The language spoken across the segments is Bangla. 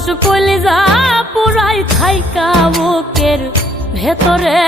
মানুষ কলিজা পুরাই থাইকা বুকের ভেতরে,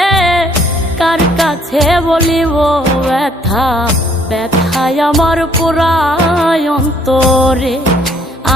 কার কাছে বলিব ব্যথা, ব্যথায় আমার পুরাই অন্তরে।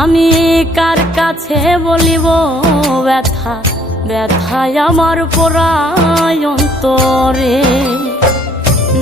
আমি কার কাছে বলিব ব্যথা, ব্যথায় আমার পুরাই অন্তরে।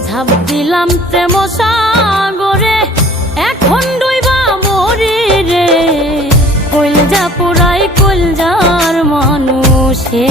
ঝাঁপ দিলাম প্রেম সাগরে, এখন ডুইবা মরি রে। কলজা পুরাই কলজার মানুষে,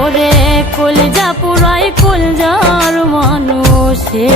ওরে কলজা পুরাই কলজার মানুষে।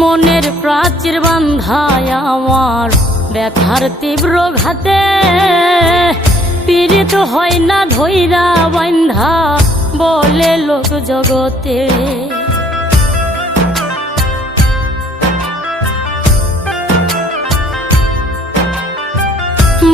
মনের প্রাচীর বান্ধায় আমার ব্যথার তীব্র ঘাতে, পীড়িত হয় না ধৈরা বান্ধা বলে লোক জগতে।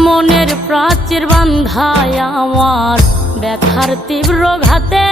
মনের প্রাচীর বান্ধায় আমার ব্যথার তীব্র ঘাতে,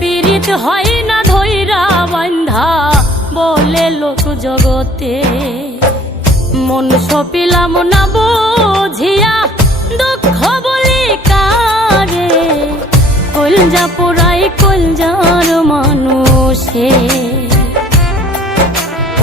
পীড়িত হয় না ধৈরা বান্ধা বলে লোক জগতে। মন সপিলাম না বুঝিয়া দুঃখ বলি কারে, কলজা পুরাই কলজার মানুষে,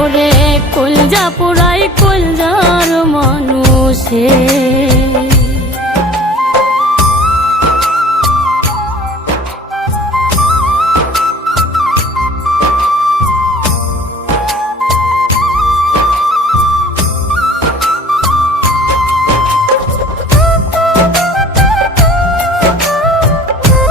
ওরে কলজা পুরাই কলজার মানুষে।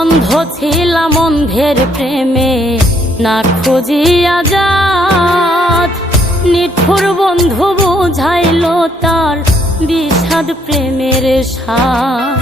অন্ধ ছিলাম অন্ধের প্রেমে, না খুঁজিয়া জাত, নিঠুর বন্ধু বুঝাইল তার বিষাদ প্রেমের স্বাদ।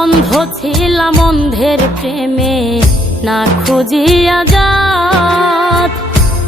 অন্ধ ছিলাম অন্ধের প্রেমে, না খুঁজিয়া জাত,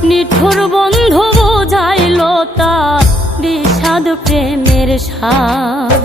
নিঠুর বন্ধু বুঝাইল তার বিষাদ প্রেমের স্বাদ।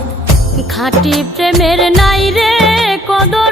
খাঁটি প্রেমের নাই রে কদর,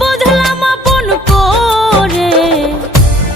বুঝলাম আপন করে,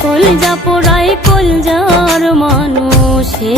কলজা পোড়াই কলজার মানুষে,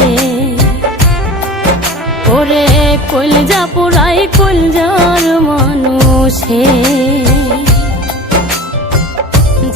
ওরে কলজা পোড়াই কলজার মানুষে।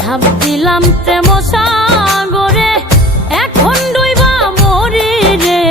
ঝাঁপ দিলাম প্রেম সাগরে, এখন ডুইবা মরি রে।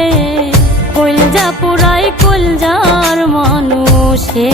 কলজা পুরাই কলজার মানুষে,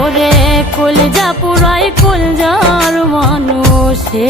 ওরে কলজা পুরাই কলজার মানুষে।